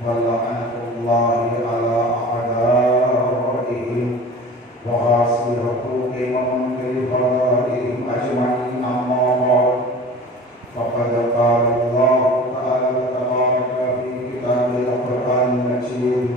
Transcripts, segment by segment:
ولعنة الله على أعدائهم وغاصب حقوقهم ومنكر فرائضهم أجمعين. أما بعد فقد قال الله تعالى تبارك في كتابه القرآن المجيد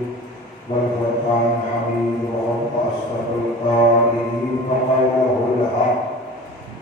والفرقان الحميد وهو أصدق القائلين وقوله الحق.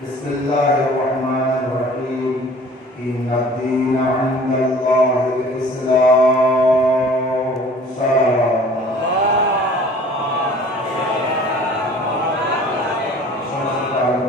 بسم الله الرحمن الرحيم. إن الدين عند الله الإسلام. سلام.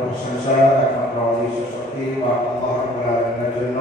প্রশংসা একমাত্র অদৃশ্য শক্তি বা আল্লাহ রাব্বুল আলামিনের জন্য,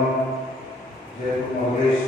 যে মজলিস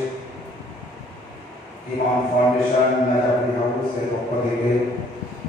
ইমাম ফাউন্ডেশন নাজাফি হাউসের পক্ষ থেকে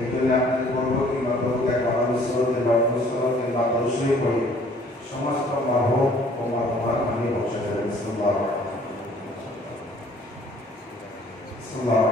এজন্য আপনাদের বলবো কিংবা একবার অনুসরণ কিংবা অনুসরণ কিংবা দর্শই করি সমস্ত মাহবুব ও মাহবুবার আমি বসে যাই। বিসমিল্লাহ বিসমিল্লাহ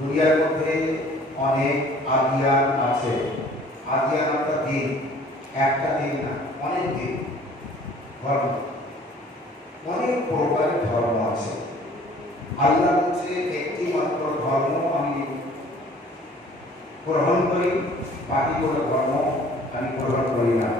দুনিয়ার মধ্যে অনেক আদিয়ান আছে। আদিয়ান একটা দিন, একটা দিন না, অনেক দিন ধর্ম, অনেক প্রকারের ধর্ম আছে। আল্লাহ হচ্ছে একটি মাত্র ধর্ম আমি গ্রহণ করি, বাকি কোনো ধর্ম আমি গ্রহণ করি না।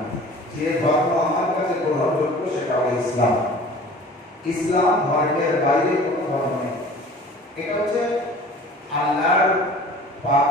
যে ধর্ম আমার কাছে গ্রহণযোগ্য সেটা হলো ইসলাম। ইসলাম ধর্মের বাইরে কোনো ধর্ম নেই। এটা হচ্ছে আল্লাহর পাক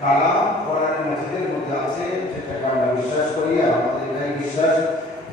কালাম কোরআন মাজিদের মধ্যে আছে, যেটাকে আমরা বিশ্বাস করি। আর আমাদের এটাই বিশ্বাস,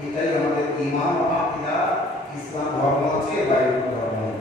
এটাই আমাদের ঈমান ও আকীদা। ইসলাম ধর্ম হচ্ছে বাইরে কোনো ধর্ম নেই।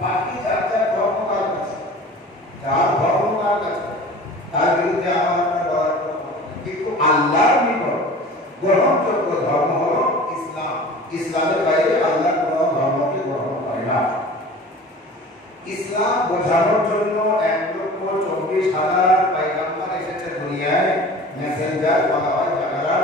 বাকি যার যার ধর্ম তার কাছে, যার ধর্ম তার কাছে, তার বিরুদ্ধে আমার কিন্তু আল্লাহর নিকট গ্রহণযোগ্য ধর্ম হলো ইসলাম। ইসলামের বাইরে আল্লাহ কোনো ধর্মকে গ্রহণ করে না। ইসলাম বোঝানোর জন্য 1,24,000 পয়গম্বর এসেছে দুনিয়ায়। মেসেঞ্জার বলা হয় যারা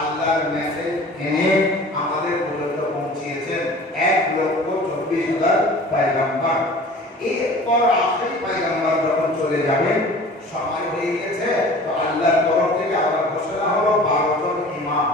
আল্লাহর মেসেজ এনে আমাদের পর্যন্ত পৌঁছিয়েছেন, 1,24,000 পয়গম্বর। এরপর আখেরি পয়গম্বর যখন চলে যাবেন, সময় হয়ে গেছে, তো আল্লাহর তরফ থেকে আবার ঘোষণা হলো 12 জন ইমাম।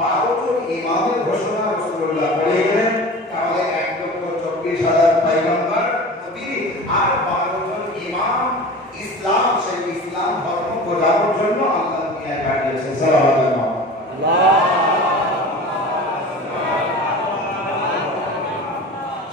12 জন ইমামের ঘোষণা রাসূলুল্লাহ বলে গেলেন। তাহলে 1,24,000 পয়গম্বর নবী আর 12 জন ইমাম ইসলাম, সেই ইসলাম ধর্ম বোঝানোর জন্য আল্লাহ দুনিয়ায় পাঠিয়েছেন। সাল্লাল্লাহু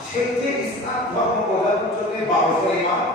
সেই যে ইসলাম ধর্ম বোঝানোর জন্য 12 জন ইমাম,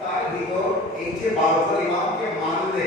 তার ভিতর এই যে 12 জন ইমামকে মানলে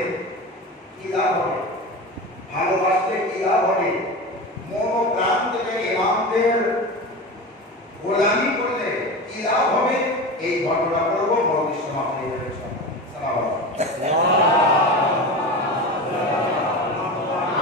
কি লাভ হবে, ভালোবাসলে কি লাভ হবে, মন প্রাণ থেকে ইমামদের গোলামি করলে কি লাভ হবে, এই ঘটনা করব মজলিস সমাপ্ত হয়ে যাবে।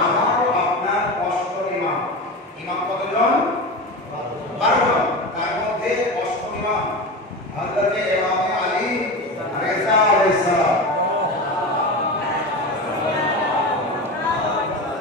আমার আপনার 8 ইমাম। ইমাম কতজন? 12 জন। তার মধ্যে 8 ইমাম হযরত ইমাম আলী রেজা আলাইহিস সালাম,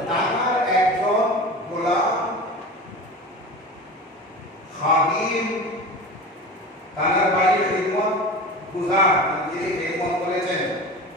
তার একজন গোলাম খাদিম, তার বাড়ি খিদমত গুজার, যিনি খিদমত করেছেন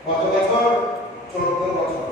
কত বছর? 14 বছর।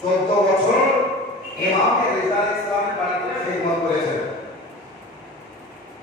14 বছর ইমাম রেজা আলাইহিস সালামের বাড়িতে খিদমত করেছেন,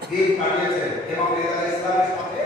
দিন কাটিয়েছেন, ইমাম রেজা আলাইহিস সালামের সাথে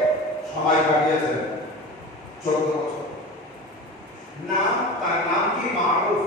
সময় কাটিয়েছেন 14 বছর। তার নাম কি? মারুফ।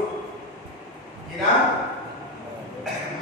কি নাম?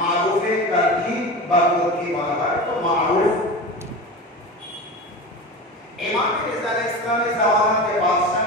মারুফে কাঠি বা কি বলা হয়, তো মারুফ। ইমাম রেজা আলাইহিস সালামের জামানা के बादशाह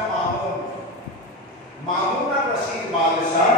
मामून रशीद बादशाह,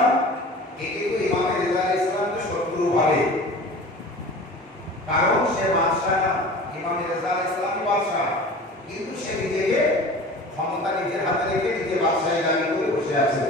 একে তো ইমাম রেজা আলাইহিস সালাম के শত্রু ভাবে। কারণ সে বাদশা না, ইমাম রেজা ইসলামী বাদশা, কিন্তু সে নিজেকে ক্ষমতা নিজের হাতে রেখে নিজে বাদশাহী দাবি করে বসে আছে।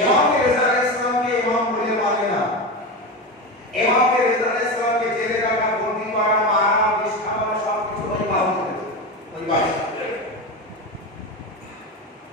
ইমাম রেজা ইসলামকে ইমাম বলে মানে না, ইমাম রেজা ইসলামকে জেলে রাখা, বন্দী করা, মারা, বিষ খাওয়ানো সবকিছু ওই মাহমুদ, ওই বাদশা।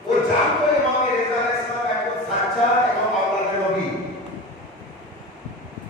ও জানতো ইমাম রেজা ইসলাম একজন সাচ্চা এবং আল্লাহর নবী,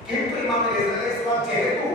কিন্তু ইমাম রেজা ইসলাম যেহেতু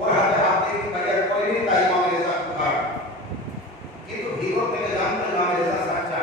ওর হাতে হাত দিয়ে বাইয়াত করেনি, তাই ইমাম রেজা কুফার। কিন্তু ভিতর থেকে জানতো ইমাম রেজা সাচ্চা।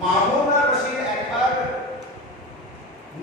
মামুন আর রশিদ একবার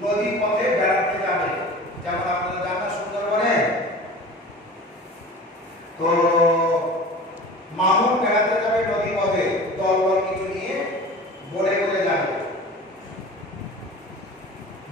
নদী পথে বেড়াতে যাবে, যেমন আপনারা জানেন সুন্দরবনে, তো মামুন বেড়াতে যাবে নদী পথে, দলবল কিছু নিয়ে বলে বলে যাবে,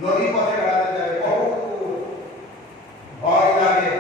নদী পথে বেড়াতে যাবে, বহু ভয় লাগে,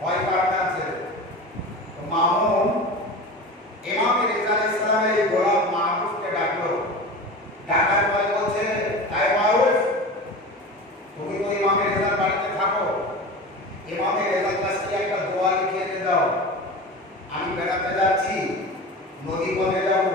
ভয় কাটতে আছে। মামুন ইমাম রেজা ইসলামের গোলাম মারুফকে ডাকলো, ডাকার পরে বলছে, আয় মারুফ, তুমি তো ইমাম রেজার বাড়িতে থাকো, ইমাম রেজার কাছ থেকে একটা দোয়া লিখে এনে দাও, আমি বেড়াতে যাচ্ছি, নদী পথে যাব,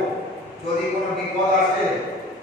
যদি কোনো বিপদ আসে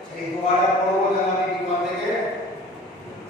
সেই দোয়াটা পড়বো যেন আমি বিপদ থেকে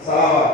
সালাম।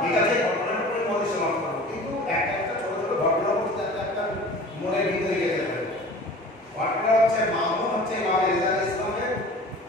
ঠিক আছে, ঘটনাটা পুরো মনে সমাপ্ত করবো, কিন্তু একটা একটা ছোট ছোট ঘটনা বলতে একটা মনের ভিতরে গেছে। ঘটনা হচ্ছে মামুন হচ্ছে ইমাম রেজা ইসলামের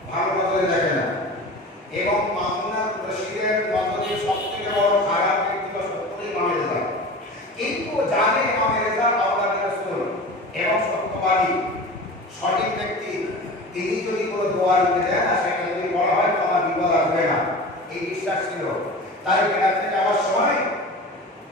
ভালো নজরে দেখে না, এবং মামুন আর রশিদের নজরে সবথেকে বড় খারাপ ব্যক্তি বা শত্রু ইমাম রেজা। কিন্তু জানে ইমাম রেজা আওলাদে রাসূল এবং সত্যবাদী সঠিক ব্যক্তি, তিনি যদি কোনো দোয়া লিখে দেন আর সেটা যদি বলা হয় তো আমার বিপদ আসবে না, এই বিশ্বাস ছিল। তাই বেড়াতে যাওয়ার সময়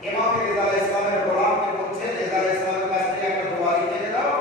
ইমাম রেজা ইসলামের গোলামকে বলছে, রেজা ইসলামের কাছ থেকে একটা দোয়া লিখে দাও,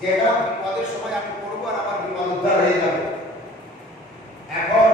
যেটা বিপদের সময় আমি পড়বো আর আমার বিপদ উদ্ধার হয়ে যাবে। এখন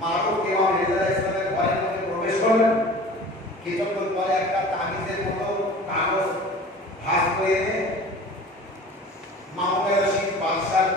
মারুফ ইমাম রেজা ইসলামের ঘরের মধ্যে প্রবেশ করলেন, কিছুক্ষণ পরে একটা তাবিজের মতো কাগজ ভাঁজ করে এনে মামুন রশিদ বাদশার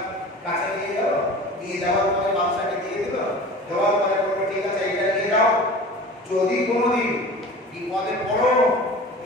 কাছে নিয়ে গেল, নিয়ে যাওয়ার পরে বাদশাকে দিয়ে দিল, দেওয়ার পরে বলল, ঠিক আছে এটা নিয়ে যাও, যদি কোনোদিন বিপদে পড়ো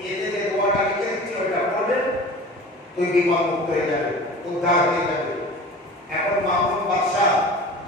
এতে যে দোয়াটা লিখে দিচ্ছি ওইটা পড়বে, তুই বিপদ মুক্ত হয়ে যাবে, উদ্ধার হয়ে যাবে। এখন মামুন বাদশা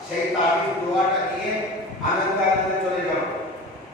সেই তাবিজ দোয়াটা নিয়ে আনন্দে আনন্দে চলে গেল,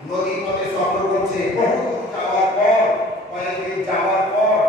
নদী পথে সফর করছে। বহু যাওয়ার পর, কয়েকদিন যাওয়ার পর,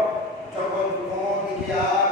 যখন কোনো দিকে আর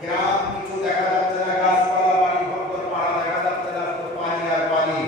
গ্রাম কিছু দেখা যাচ্ছে না, গাছপালা বাড়ি ঘর পাড়া দেখা যাচ্ছে না, তো পানি আর পানি,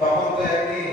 তখন তো একদিন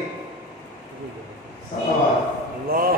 সালাওয়াত আল্লাহ,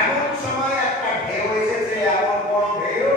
এমন সময় একটা ঢেউ এসেছে, এমন বড় ঢেউ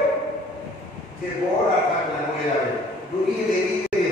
যে বড় আর থাকলে হয়ে যাবে, ডুবিয়ে দেবে।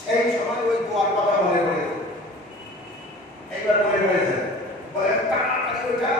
সেই সময় ওই দোয়ার কথা মনে পড়েছে, একবার মনে পড়েছে, বলে তাড়াতাড়ি ওইটা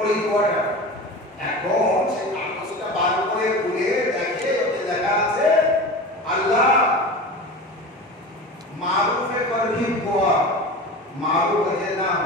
ওই দোয়াটা। এখন সে কাগজটা বার করে খুলে দেখে, ওতে লেখা আছে, আল্লাহ মারুফের করবি দোয়া, মারুফ এর নাম,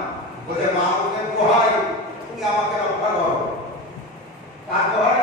বলে মারুফের দোহাই তুমি আমাকে রক্ষা করো। কার দোহাই?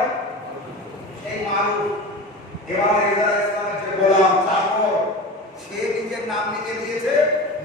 সেই মারুফ ইমাম রেজা ইসলামের যে গোলাম চাকর, সে নিজের নাম লিখে দিয়েছে,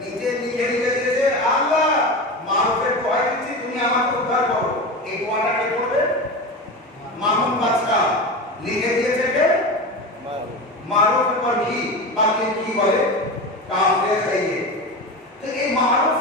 নিজে লিখে দিয়েছে, আল্লাহ মারুফের দোহাই দিচ্ছি তুমি আমাকে উদ্ধার করো। এই দোয়াটা কে করবে? মামুন বাদশা লিখে দিয়েছে কে? মারুফ पर घी, बाकी की বলে काम दे खाइए। तो এই মারুফ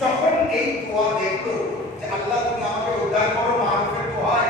যখন এই দোয়া দেখলো যে আল্লাহ তুমি আমাকে উদ্ধার করো, মারুফের দোহাই,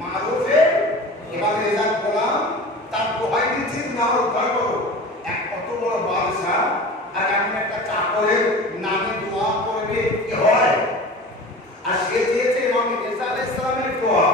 মারুফে ইমাম রেজার গোলাম তার দোহাই দিচ্ছি তুমি আমার উদ্ধার করো। এক কত বড় বাদশা আর এমন একটা চাকরের নামে দোয়া করবে কি হয়? আর সে দিয়েছে ইমাম রেজা ইসলামের দোয়া।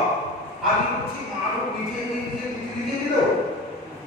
আমি বলছি মারুফ নিজে লিখে দিল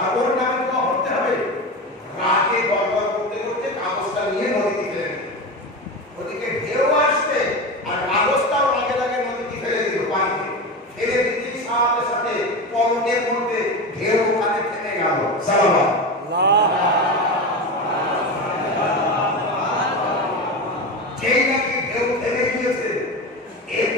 আর ওর নামে দোয়া করতে হবে।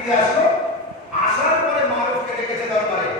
ফিরে আসলো, আসার পরে মারুফকে ডেকেছে দরবারে,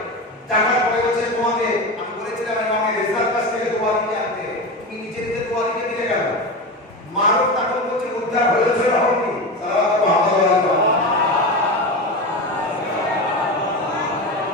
ডাকার পরে বলছে তোমাকে আমি বলেছিলাম ইমামের রেজাল্ট কাছ থেকে দোয়া দিতে আনতে, তুমি নিজে নিজে দোয়া দিতে দিলে কেন? মারুফ তখন বলছে উদ্ধার হয়েছে হয়নি,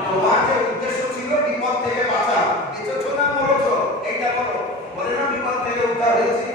তোমার যে উদ্দেশ্য ছিল বিপদ থেকে বাঁচা, বেঁচেছো না মরেছো এইটা বলো। বলে না বিপদ থেকে উদ্ধার হয়েছি।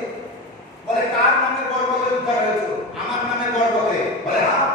বলে কার নামে বরকতে উদ্ধার হয়েছো? আমার নামে বরকতে। বলে হ্যাঁ,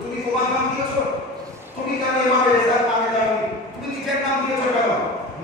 তুমি তোমার নাম দিয়েছো, তুমি কেন ইমামের রেজাল্ট নামে দাওনি, তুমি নিজের নাম দিয়েছো কেন?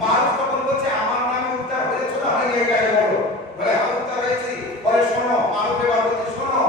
মারুফ তখন বলছে আমার নামে উদ্ধার হয়েছো না হয়নি এইটাকে বলো। বলে হ্যাঁ উদ্ধার হয়েছি। বলে শোনো, মারুফ এবার বলছে শোনো,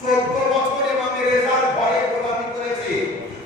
14 বছর ইমামের রেজাল্ট ভয়ে গোলামি করেছি,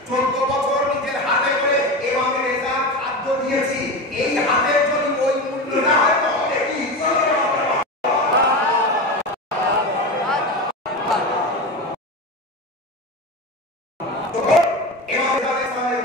14 বছর নিজের হাতে করে ইমামের রেজাল্ট খাদ্য দিয়েছি, এই হাতের যদি ওই মূল্য না হয় তাহলে কি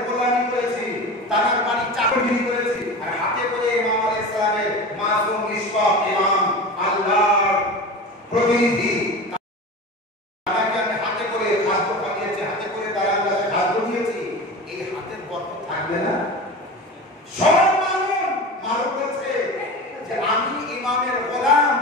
গোলামি করেছি, তার বাড়ি চাকরি করেছি, আর হাতে করে ইমাম আলাইহিস সালামের মাসুম নিষ্পাপ ইমাম আল্লাহর প্রতিনিধি তাকে আমি হাতে করে খাদ্য খাইয়েছি, হাতে করে তার কাছে খাদ্য দিয়েছি, এই হাতের বরকত থাকবে না? সব মানুষ মারুফ বলছে যে আমি ইমামের গোলাম,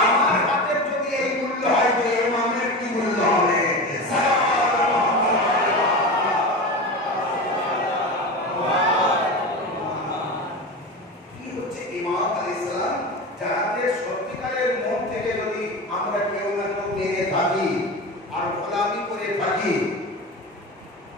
আমার হাতের যদি এই মূল্য হয় তো ইমামের কি মূল্য হবে? যাতে সত্যিকারের মন থেকে যদি আমরা কেউ না কেউ মেনে থাকি আর গোলামি করে থাকি,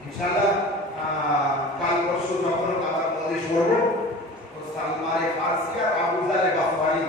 ইনশাআল্লাহ কাল পরশু যখন আমরা মজলিস করব তো সালমানে ফারসি আর আবু যার গাফারি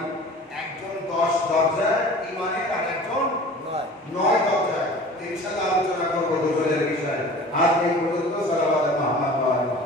একজন 10 দরজায় ইমানের আর একজন 9 দরজায়, ইনশাআল্লাহ আলোচনা করব দুজনের বিষয়ে। আজ এই পর্যন্ত। সালাওয়াত মুহাম্মদ ওয়া আলিহি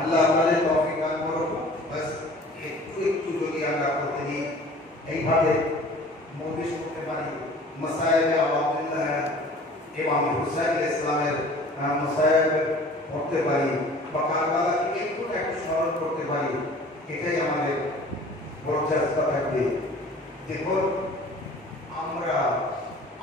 আল্লাহ আমাদের তৌফিক দান করুন। বাস একটু যদি আমরা করতে দিই, এইভাবে মজলিস করতে পারি, মাসায়েলে আওয়ামিল্লাহ ইমাম হুসাইন ইসলামের মাসায়েল পড়তে পারি বা কারবালাকে একটু স্মরণ করতে পারি, এটাই আমাদের বড় চেষ্টা থাকবে। দেখুন আমরা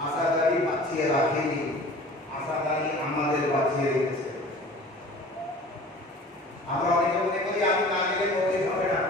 আজাদারি বাঁচিয়ে রাখিনি, আজাদারি আমাদের বাঁচিয়ে রেখেছে। আমরা অনেকে মনে করি আমি না গেলে মজলিস হবে না,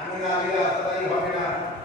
আমি না গেলে আজাদারি হবে না,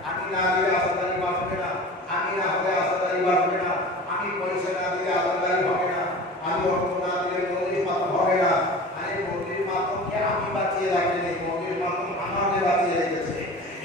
আমি না গেলে আজাদারি বাঁচবে না, আমি না হলে আজাদারি বাঁচবে না, আমি পয়সা না দিলে আজাদারি হবে না, আমি অর্থ না দিলে মজলিস মাত্র হবে না। আরে মজলিস মাত্রকে আমি বাঁচিয়ে রাখিনি, মজলিস মাত্র আমাকে বাঁচিয়ে রেখেছে।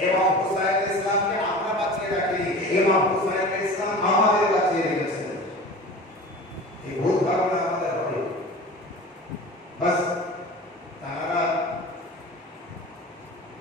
এবং হুসাইন ইসলামকে আমরা বাঁচিয়ে রাখিনি, ইমাম হুসাইন ইসলাম আমাদের বাঁচিয়ে রেখেছে। এই ভুল ধারণা আমাদের হবে। বাস তারা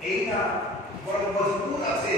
এই না বড় মজবুত আছে,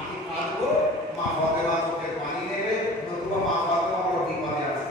আমি কাঁদবো, মা ফাতেমা চোখের পানি নেবে, নতুবা মা ফাতেমা বড় বিপদে আছে,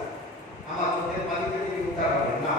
আমার চোখের পানি থেকে উদ্ধার হবে না।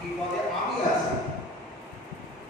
বিপদে আমি আছি,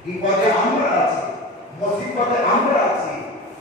বিপদে আমরা আছি, মুসিবতে আমরা আছি,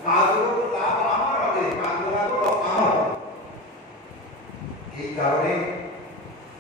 কাঁদবো তো লাভ আমার হবে, কাঁদবো না তো আমার হবে। এই কারণে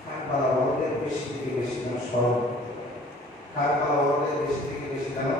কারবালা ওদের বেশি থেকে বেশি যেন স্মরণ, কারবালা ওদের বেশি থেকে বেশি যেন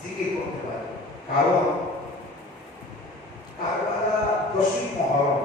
জিকির করতে পারে। কারণ কারবালা 10ই মুহররম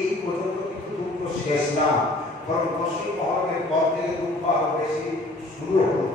এই পর্যন্ত কিন্তু দুঃখ শেষ না, বরং 10ই মুহররমের পর থেকে দুঃখ আরো বেশি শুরু হলো।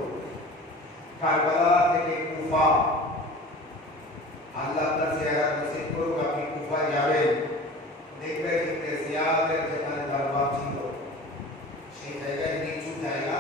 কারবালা থেকে কুফা, আল্লাহ আপনার জিয়ারত নসিব করুক, আপনি কুফায় যাবেন, দেখবেন ইবনে জিয়াদের যেখানে দরবার ছিল সেই জায়গায় নিচু জায়গা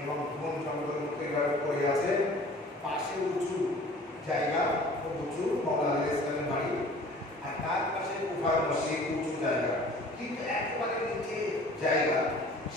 এবং বন জঙ্গল মুখের পড়ে আছে, পাশে উঁচু জায়গা, খুব উঁচু, মওলানা ইসলামের বাড়ি, আর তার পাশে কুফার মসজিদ, উঁচু জায়গা, কিন্তু একেবারে নিচে জায়গা।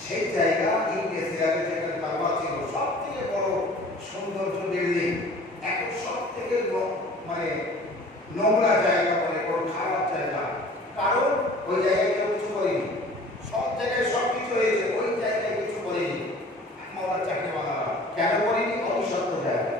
সেই জায়গা ইবনে জিয়াদের যেখানে দরবার ছিল সব থেকে বড় সৌন্দর্য বিল্ডিং, এখন সব থেকে মানে নোংরা জায়গা, মানে বড় খারাপ জায়গা। কারণ ওই জায়গায় কেউ কিছু করেনি, সব জায়গায় সব কিছু হয়েছে, ওই জায়গায় কিছু করেনি মাওলার চাকরিওয়ালারা। কেন করেনি? অবিশ্বস্ত জায়গা।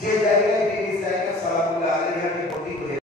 যে জায়গায় বিবি সাইয়েদা সালামুল্লাহ আলাইহাকে ভর্তি করে,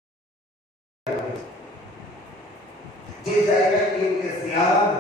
যে জায়গায় ইবনে জিয়াদ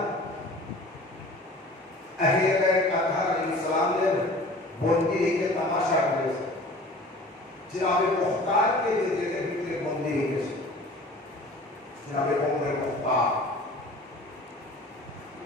আহলে বাইত আতহার ইসলামের বন্দী রেখে তামাশা করেছে, জনাবে মুখতারকে যে জেলের ভিতরে বন্দী রেখেছে, জনাবে ওমর খাত্তাব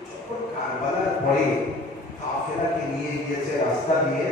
যখন কারবালার পরে কাফেলাকে নিয়ে গিয়েছে রাস্তা দিয়ে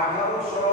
1800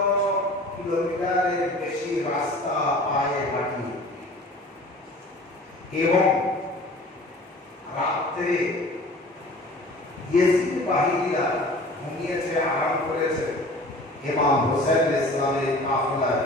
কিলোমিটারের বেশি রাস্তা পায়ে হাঁটি এবং রাত্রে ইয়েজিদ বাহিনীরা ঘুমিয়েছে, আরাম করেছে। ইমাম হোসেন ইসলামের কাফেলায়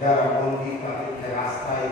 যারা বন্দী তাদেরকে রাস্তায়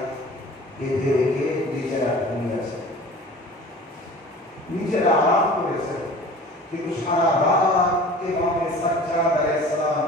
বেঁধে রেখে নিজেরা ঘুমিয়েছে, নিজেরা আরাম করেছে। কিন্তু সারা রাত ইমাম সাজ্জাদ আলাইহিস সালাম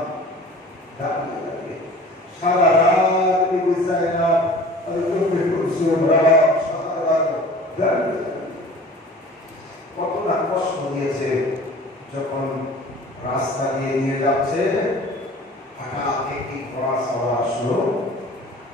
দাঁড়িয়ে থাকে, সারা রাত বিবি যায়েনব কতটা কষ্ট দিয়েছে। যখন রাস্তা দিয়ে নিয়ে যাচ্ছে হঠাৎ একটি ঘোড়া সওয়ার আসলো,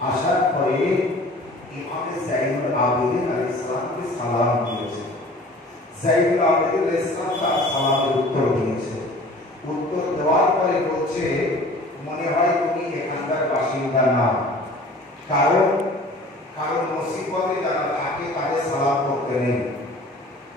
আসার পরে ইমাম যাইনুল আবেদিন আলাইহিস সালামকে সালাম দিয়েছে। যাইনুল আবেদিন আলাইহিস সালাম তার সালামের উত্তর দিয়েছে। উত্তর দেওয়ার পরে বলছে, মনে হয় তুমি এখানকার বাসিন্দা না, কারণ মুসিবতে যারা থাকে তাদের সালাম করতে নেই,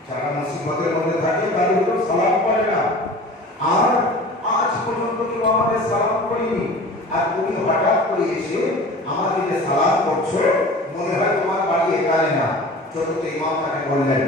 যারা মুসিবতের মধ্যে থাকে তাদের উপর সালাম করে না। আর আজ পর্যন্ত কেউ আমাদের সালাম করেনি, আর তুমি হঠাৎ করে এসে আমাদেরকে সালাম করছো, মনে হয় তোমার বাড়ি এখানে না। চতুর্থ ইমাম তাকে বললেন,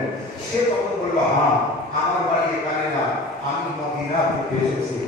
সে তখন বলল, হ্যাঁ আমার বাড়ি এখানে না, আমি মদিনা থেকে এসেছি।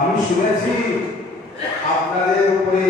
আমি শুনেছি আপনাদের উপরে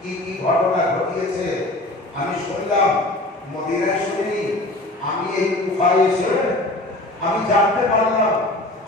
কি কি ঘটনা ঘটিয়েছে, আমি শুনলাম। মদিনায় শুনিনি, আমি এই কুফায় এসে আমি জানতে পারলাম,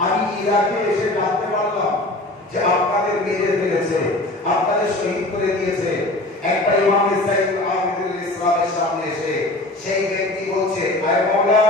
আমি ইরাকে এসে জানতে পারলাম যে আপনাদের মেরে ফেলেছে, আপনাদের শহীদ করে দিয়েছে। একটা ইমাম যাইনুল আবেদিন ইসলামের সামনে এসে সেই ব্যক্তি বলছে, আয় মাওলা,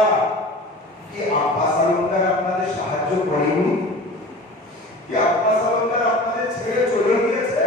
কি আব্বাস আলমদার আপনাদের সাহায্য করেনি? কি আব্বাস আলমদার আপনাদের ছেড়ে চলে গিয়েছে?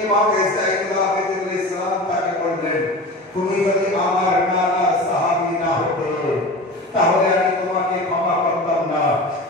ইমাম যাইনুল আবেদিন ইসলাম তাকে বললেন, তুমি যদি আমার নানার সাহাবী না হতে তাহলে আমি তোমাকে ক্ষমা করতাম না।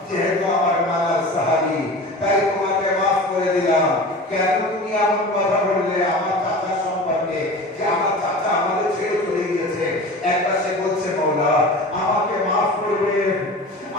যেহেতু আমার নানার সাহাবী, তাই তোমাকে মাফ করে দিলাম। কেন তুমি এমন কথা বললে আমার চাচা সম্পর্কে, যে আমার চাচা আমাদের ছেড়ে চলে গিয়েছে? একবার সে বলছে, মাওলা আমাকে মাফ করবেন,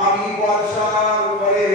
আমি বর্ষার উপরে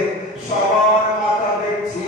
সবার মাথা দেখছি,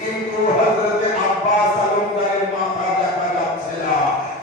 কিন্তু হযরত আব্বাস আলমদারের মাথা দেখা যাচ্ছে না।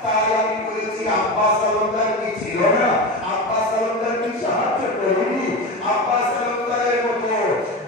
তাই আমি বলেছি, আব্বাস আলমদার কি ছিল না? আব্বাস আলমদার কি সাহায্য করেনি? আব্বাস আলমদারের মতো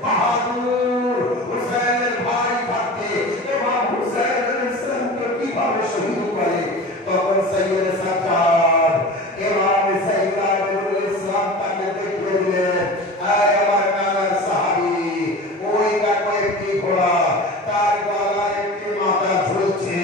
বাহাদুর হুসাইনের ভাই থাকতে ইমাম হুসাইন ইসলামকে কিভাবে শহীদ করে? তখন সৈয়দ সাজ্জাদ ইমাম যাইনুল আবেদিন ইসলাম তাকে দেখিয়ে দিলেন, আয় আমার নানার সাহাবী, ওই দেখো একটি ঘোড়া, তার গলায় একটি মাথা ঝুলছে,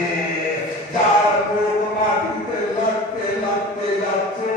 যার মুখ মাটিতে লাগতে লাগতে যাচ্ছে।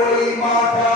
ওই মাথা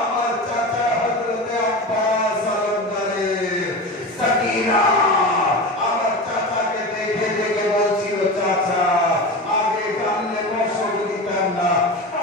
আমার চাচা হযরত আব্বাস আলমদারের। সাকিনা আমার চাচাকে দেখে দেখে বলছিল, চাচা আগে জানলে মশক দিতাম না,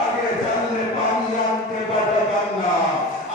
আগে জানলে পানি আনতে পাঠাতাম না।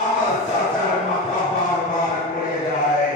আমার চাচার মাথা বারবার পড়ে যায়,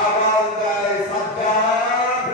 আওয়াজ দেয়, সাজ্জাদ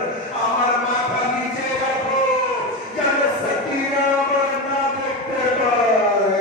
আমার মাথা নিচে রাখো, যেন সাকিনা আমার না দেখতে পায়।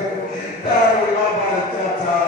তাই আমার চাচা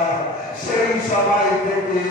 সেই সময় থেকে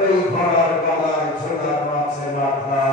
ওই ঘোড়ার গলায় ঝোলানো আছে মাথা,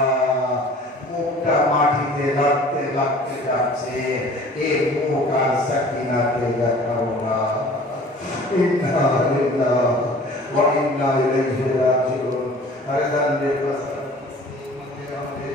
মুখটা মাটিতে লাগতে লাগতে যাচ্ছে। এই মুখ আর সাকিনাকে দেখাবো না। ইন্না লিল্লাহি ওয়া ইন্না ইলাইহি রাজিউন। আরদান লিবাসান মুসলিমাতি আমরি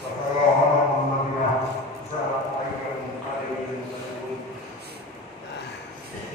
সাল্লাল্লাহু আলাইহি ওয়া সাল্লাম আলাইহি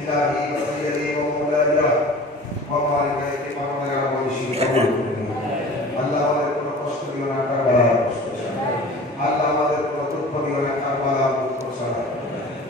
ইলাহি ওয়া সাইয়্যিদি ওয়া মাওলানা ওয়া বারিক আমাদের অবশ্যই কবুল করুন। আল্লাহ আমাদের কোনো কষ্ট দিও না, কারবালা কষ্ট। আল্লাহ আমাদের কোনো দুঃখ দিও না, কারবালা দুঃখ ছাড়া।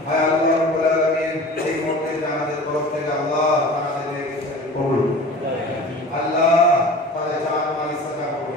হায় আল্লাহ রাব্বুল আলামিন, এই মুহূর্তে আমাদের তরফ থেকে আল্লাহ তাআলা কবুল। আল্লাহ তাআলা জান মালি সাদা করুন।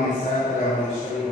আমাদের সাথে আমাদের শরীর